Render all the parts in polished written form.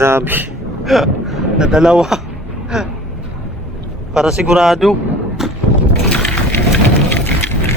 Grabe. Na dalawa. Para sigurado.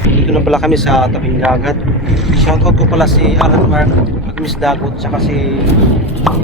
Dito na pala kami sa tabing dagat. Shoutout ko pala si Alan Mark, Agnes Dagot, saka si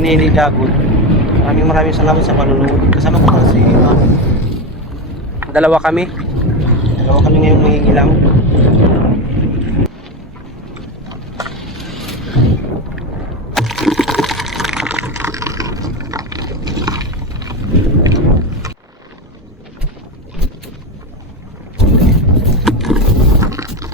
Nini Dagot. Maraming salamat sa panonood. Kasama ko pala si dalawa kami ngayong mangingilang.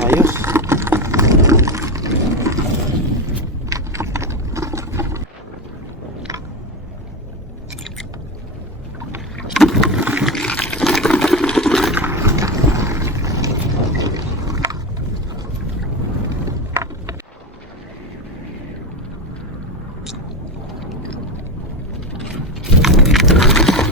Ayos.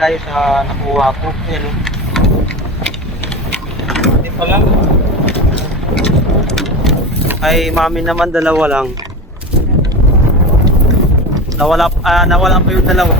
Tayo sa nakuha ko. Ayan o. Hindi pa lang. Ay mami naman dalawa lang. Nawala pa yung dalawa.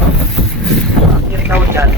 Ang kiritaw dyan.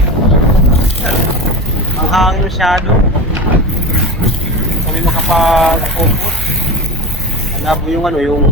Ang hangin masyado. Kami makapag-focus. Malabo yung yung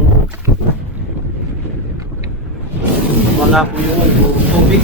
malabo yung tubig.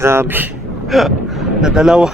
Grabe. Na dalawa.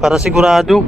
Para sigurado.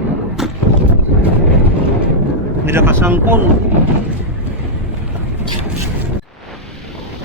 Nilakasangkon.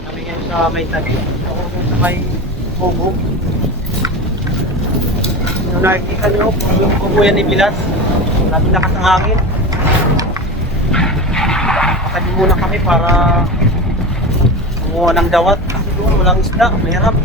Kami ngayon sa may tabi. Ako sa may kubo. Yung nakikita nyo, yung kubo yan ni Pilas. Lagi lakas ang hangin. Makadi muna kami para kumuha ng dawat. Kasi doon walang isda, mahirap.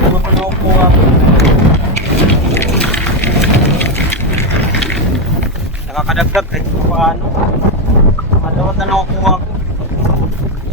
Ano pa nakukuha ko? Nakakadagdag kahit paano. Madawat na nakukuha ko.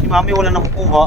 Si mami wala nakukuha.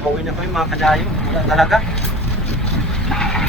Pauwi na kami mga kadayo. Wala talaga.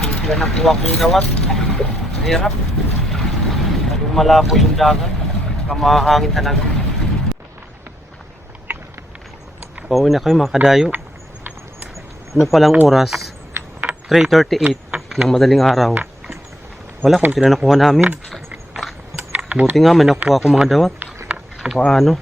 Hindi sila nakuha kong dawat. Mahirap. Malabo yung dagat, kamahangin talaga. Pauwi na kami mga kadayo. Ano palang oras? 3:38 ng madaling araw. Wala, kung tila nakuha namin. Buti nga may nakuha ko mga dawat. So paano?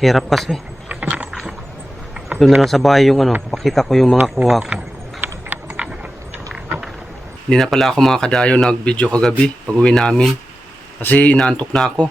Hirap kasi. Doon na lang sa bahay yung papakita ko yung mga kuha ko. Hindi na pala ako mga kadayo nag-video kagabi pag uwi namin. Kasi inaantok na ako.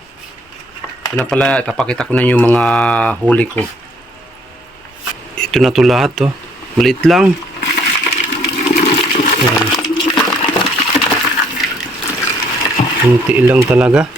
Ito na pala, ipapakita ko na yung mga huli ko. Ito na to lahat to. Maliit lang. Ayan. Hinti lang talaga.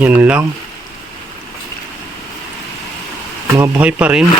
Yan lang. Mga buhay pa rin.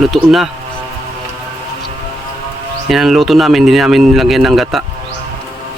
Luto na. Yan ang luto namin. Hindi namin nilagyan ng gata.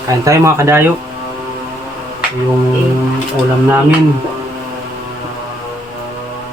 Kain tayo mga kadayo. Yung ulam namin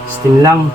steam lang.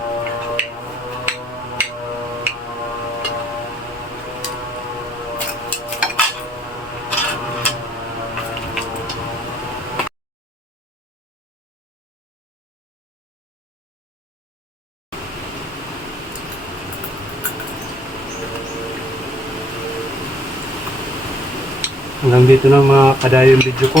Hanggang dito na mga kadayo yung video ko.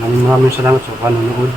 Maraming salamat sa panonood.